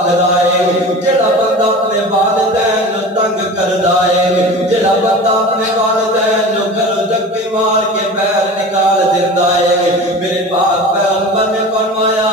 آکھدا ہے جڑا بندہ اپنے والدین نو تنگ کردا ہے جڑا بندہ اپنے والدین نو گھروں دھکے مار کے باہر نکال دیندا ہے میرے پاک پیغمبر نے فرمایا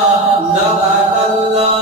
لعن اللہ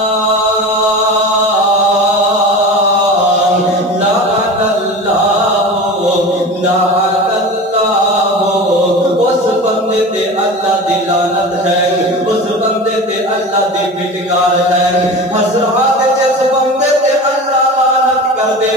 اس بندے تے اللہ دی لعنت ہے اس بندے تے اللہ دی پھٹکار ہے حضرات جس بندے تے اللہ لعنت کر دے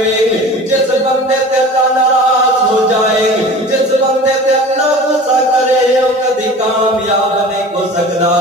جس بندے تے اللہ ناراض ہو جائے جس بندے تے اللہ غصہ کرے وہ کبھی کامیاب نہیں ہو سکتا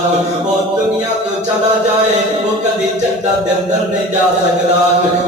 وہ دنیا تو چلا جائے وہ کبھی جنت دے اندر نہیں جا سکتا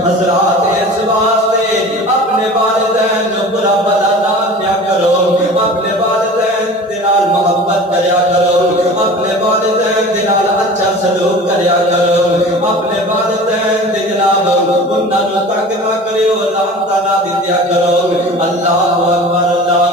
حضرات اس واسطے اپنے والدین نو برا بھلا نہ کیا کرو اپنے والدین دے نال محبت کریا کرو اپنے والدین دے نال اچھا سلوک کریا کرو اپنے والدین دے جناب انہاں نو تنگ نہ کریو لعنت نہ دیا کرو اللہ اکبر اللہ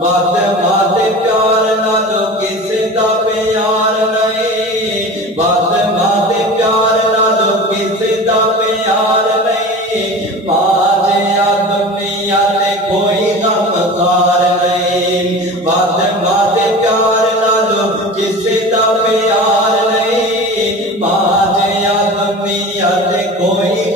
بات ماں دے پیار نالو کسے دا پیار نہیں بات ماں دے پیار نالو کسے دا پیار نہیں ماں جیا دنیا تے کوئی غم خار نہیں بات ماں دے پیار نالو کسے دا پیار نہیں ماں جیا دنیا تے کوئی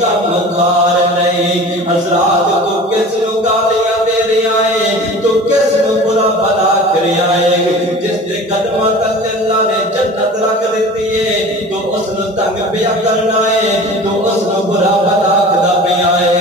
غم خار نہیں حضرات تو کس نو گالیاں دے رہا ہے تو کس نو برا بھلا کر رہا ہے جس نے قدمہ تک اللہ نے جنت رکھ دیتی ہے تو اس نو تنگ پیا کرنا ہے تو اس نو برا بھلا کر پیا ہے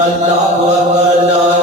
اللہ اکبر اللہ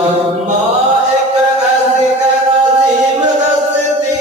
ماں ایک ایسی ہے عظیم ہستی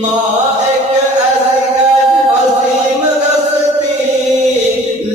ماں ایک ایسی ہے عظیم ہستی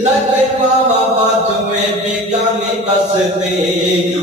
لگے ماں باپ میں بیگانی بستی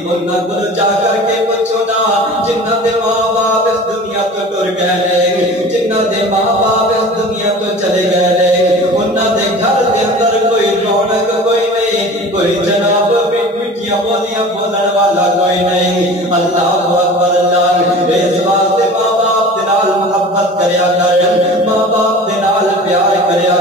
انہاں کو جا کر کے پوچھو نا جنہاں دے ماں باپ اس دنیا تو ٹر گئے جنہاں دے ماں باپ اس دنیا تو چلے گئے انہاں دے گھر دے اندر کوئی رونق کوئی نہیں کوئی جناب مٹیاں بولیاں بولن والا کوئی نہیں اللہ اکبر اللہ اس واسطے ماں باپ دے نال محبت کریا کر ماں باپ دے نال پیار کریا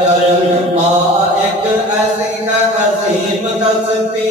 کر ماں ایک ایسی ہے عظیم ہستی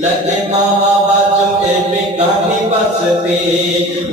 لگے ماما باجو اے بیگانی بستی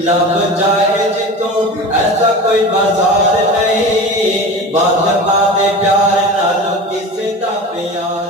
لب جائے جتوں ایسا کوئی بازار نہیں بات ماں دے پیار نالو کسے دا پیار